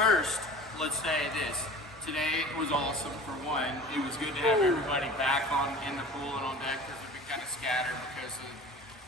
First, let's say this. Today was awesome for one. It was good to have everybody back in the pool and on deck because we've been kind of scattered because of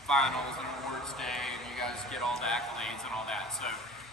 finals and awards day and you guys get all the accolades and all that. So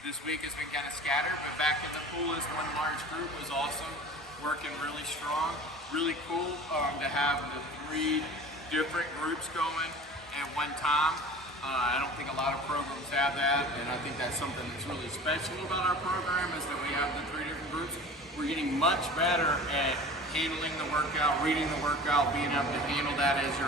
this week has been kind of scattered, but back in the pool as one large group was awesome. Working really strong. Really cool to have the 3 different groups going at one time. I don't think a lot of programs have that, and I think that's something that's really special about our program is that we have the 3 different groups. We're getting much better at handling the workout, reading the workout, being able to handle that as your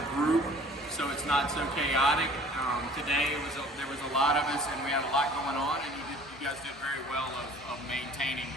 group so it's not so chaotic. Today there was a lot of us and we had a lot going on, and you guys did very well of maintaining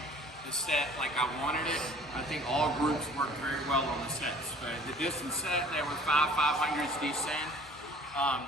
the set like I wanted it. I think all groups worked very well on the sets. But the distance set, there were 5 500s descend.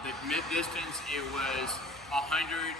The mid-distance, it was 100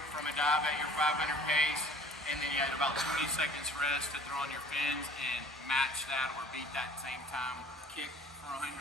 from a dive at your 500 pace, and then you had about 20 seconds rest to throw on your fins and match that or beat that same time kick for 100.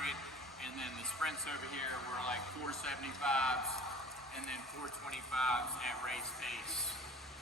And then the sprints over here were like 475s and then 425s at race pace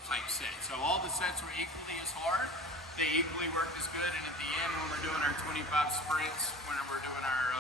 type set. So all the sets were equally as hard. They equally worked as good, and at the end when we're doing our 25 sprints, when we're doing our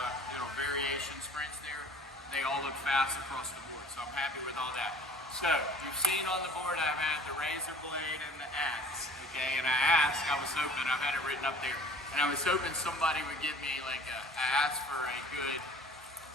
variation sprints there, they all look fast across the board, so I'm happy with all that. So, you've seen on the board I've had the razor blade and the axe, okay? And I was hoping, I've had it written up there, and I was hoping somebody would give me like I asked for a good,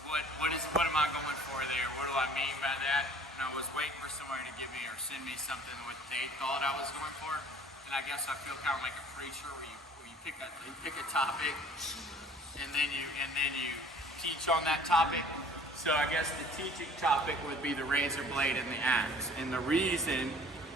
what am I going for there? What do I mean by that? And I was waiting for somebody to give me or send me something what they thought I was going for. And I guess I feel kind of like a preacher where you pick a topic and then you teach on that topic. So I guess the teaching topic would be the razor blade and the axe. And the reason,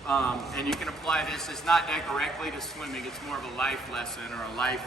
and you can apply this, it's not directly to swimming, it's more of a life lesson or a life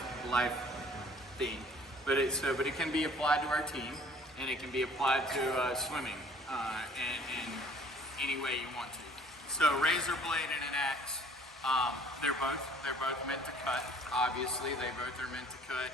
thing. But it can be applied to our team, and it can be applied to swimming in any way you want to. So razor blade and an axe, they're both meant to cut. Obviously, they both are meant to cut.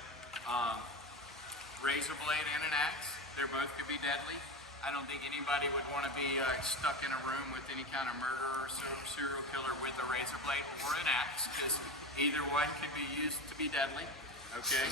Razor blade and an axe. They both could be deadly. I don't think anybody would want to be stuck in a room with any kind of murderer or serial killer with a razor blade or an axe, because either one could be used to be deadly, okay?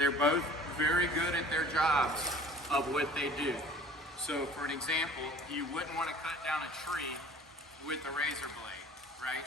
They're both very good at their jobs of what they do. So for an example, you wouldn't want to cut down a tree with a razor blade, right?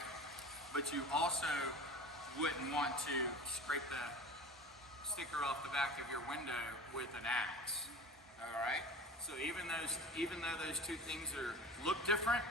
But you also wouldn't want to scrape the sticker off the back of your window with an axe. All right. So even though those 2 things look different,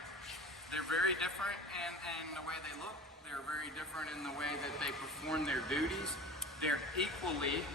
they're very different in the way they look. They're very different in the way that they perform their duties. They're equally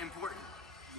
important.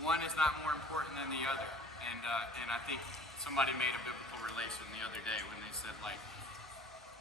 One is not more important than the other. And I think somebody made a biblical relation the other day when they said like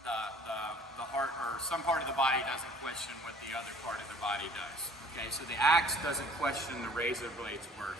the heart or some part of the body doesn't question what the other part of the body does. Okay, so the axe doesn't question the razor blade's worth,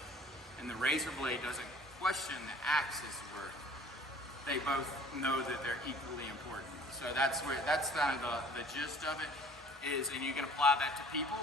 and the razor blade doesn't question the axe's worth. They both know that they're equally important. So that's kind of the gist of it is, and you can apply that to people.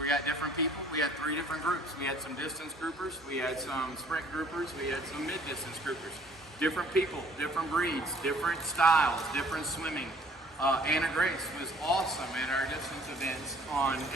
We got different people. We had 3 different groups. We had some distance groupers, we had some sprint groupers, we had some mid-distance groupers. Different people, different breeds, different styles, different swimming. Anna Grace was awesome at our distance events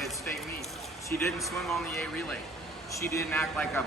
at state meet. She didn't swim on the A relay. She didn't act like a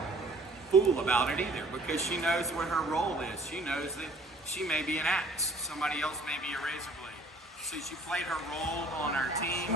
fool about it either, because she knows what her role is. She knows that she may be an axe. Somebody else may be a razor blade. So she played her role on our team.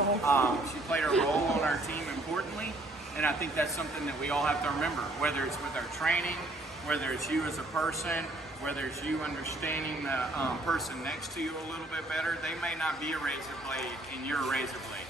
Importantly, and I think that's something that we all have to remember, whether it's with our training, whether it's you as a person, whether it's you understanding the person next to you a little bit better. They may not be a razor blade and you're a razor blade,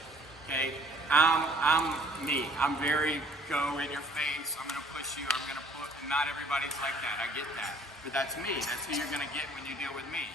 okay? I'm me. I'm very go in your face. I'm gonna push you. I'm gonna put, and not everybody's like that. I get that, but that's me. That's who you're gonna get when you deal with me,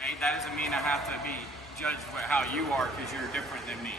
okay? That doesn't mean I have to be judged by how you are because you're different than me.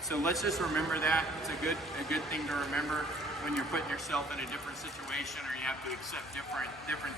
So let's just remember that. It's a good thing to remember when you're putting yourself in a different situation or you have to accept different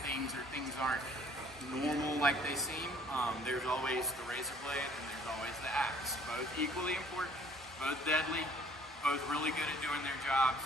things or things aren't normal like they seem. There's always the razor blade and there's always the axe. Both equally important, both deadly, both really good at doing their jobs.